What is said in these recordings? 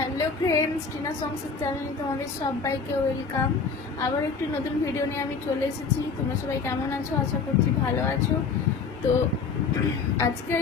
Hello friends, Tina সংসের চ্যানেলে তোমাদের সবাইকে ওয়েলকাম। আবার একটি নতুন ভিডিও নিয়ে আমি চলে এসেছি। তোমরা সবাই কেমন আছো? আশা করছি ভালো আছো। তো আজকে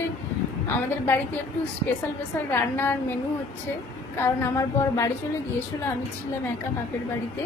আমাদের বাড়িতে একটু স্পেশাল রান্নার মেনু হচ্ছে, কারণ আমার বর বাড়ি চলে গিয়েছিল, আমি ছিলাম একা বাপের বাড়িতে।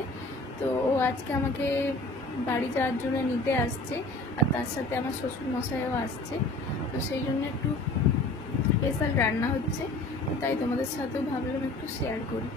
তো ও আজকে আমাকে বাড়ি যাওয়ার জন্য নিতে আসছে, আর তার সাথে আমার শ্বশুর মশাইও আসছে। তো সেই জন্য একটু স্পেশাল রান্না হচ্ছে, তাই তোমাদের সাথেও ভাবলাম একটু শেয়ার করি।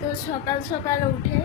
তো সকাল সকাল উঠে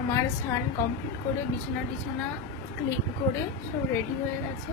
আমার স্নান কমপ্লিট করে বিছানা ক্লিন করে সব রেডি হয়ে গেছে,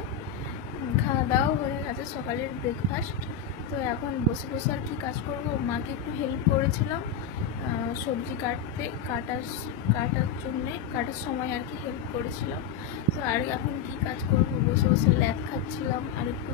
খাওয়া দাওয়াও হয়ে গেছে, সকালের ব্রেকফাস্ট। তো এখন বসে বসে আর কি কাজ করবো, মাকে একটু হেল্প করেছিলাম সবজি কাটার সময় আর কি হেল্প করেছিলাম। তো আর এখন কি কাজ করবো, বসে বসে ল্যাদ খাচ্ছিলাম, আর একটু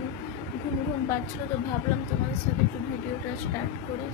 ঘুম পাচ্ছিলো। তো ভাবলাম তোমাদের সাথে একটু ভিডিওটা স্টার্ট করে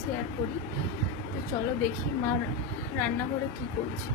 শেয়ার করি। তো চলো দেখি মা রান্নাঘরে কি করছে।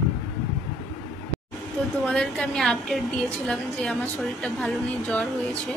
তো তোমাদেরকে আমি আপডেট দিয়েছিলাম যে আমার শরীরটা ভালো নেই, জ্বর হয়েছে।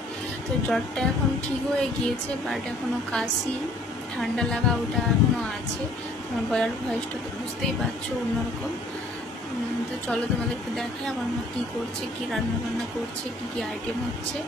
তো জ্বরটা এখন ঠিক হয়ে গিয়েছে, বাট এখনও কাশি ঠান্ডা লাগা ওটা এখনও আছে। আমার বলার ভয়েসটা তো বুঝতেই পারছো অন্যরকম। তো চলো তোমাদেরকে দেখাই আমার মা কী করছে, কী রান্না করছে, কী আইটেম হচ্ছে।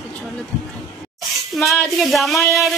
তো চলো দেখাই। মা আজকে জামাই আর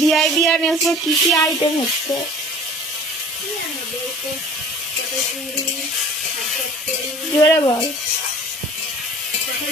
ভিআইপি আর নেসে কী আইটেম হচ্ছে? জোরে বল।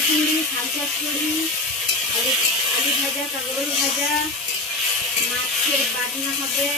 চিংড়ি, শাক চচ্চড়ি, আলু ভাজা, কাগজ ভাজা, মাছের বাটনা হবে,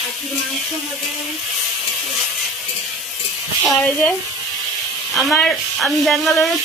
খাসির মাংস হবে। আর এই যে আমি ব্যাঙ্গালোরে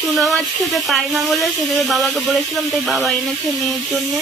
চুনো মাছ খেতে পাই না বলে সেটা বাবাকে বলেছিলাম, তাই বাবা এনেছে মেয়ের জন্য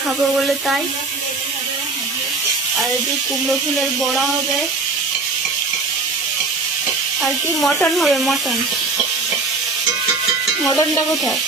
খাবো বলে তাই। আর এই যে কুমড়ো ফুলের বড়া হবে, আর কি মটন হবে। মটনটা কোথায়?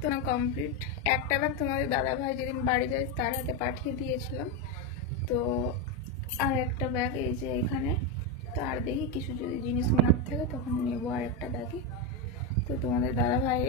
তো না কমপ্লিট। একটা ব্যাগ তোমাদের দাদা ভাই যেদিন বাড়ি যায় তার হাতে পাঠিয়ে দিয়েছিলাম। তো আর একটা ব্যাগ এই যে এখানে। তো আর দেখি কিছু যদি জিনিস নেওয়ার থাকে তখন নেবো আর একটা ব্যাগে। তো তোমাদের দাদা ভাই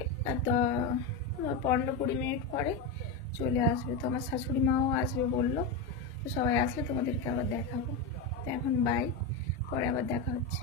15-20 মিনিট পরে চলে আসবে। তো আমার শাশুড়ি মাও আসবে বললো। তো সবাই আসলে তোমাদেরকে আবার দেখাবো। তো এখন বাই, পরে আবার দেখা হচ্ছে।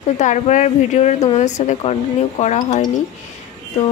তো তারপর আর ভিডিওটা তোমাদের সাথে কন্টিনিউ করা হয়নি। তো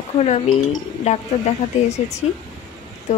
এখন আমি ডাক্তার দেখাতে এসেছি, তো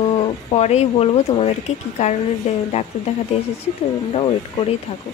পরেই বলবো তোমাদেরকে কি কারণে ডাক্তার দেখাতে এসেছি। তো তোমরা ওয়েট করেই থাকো।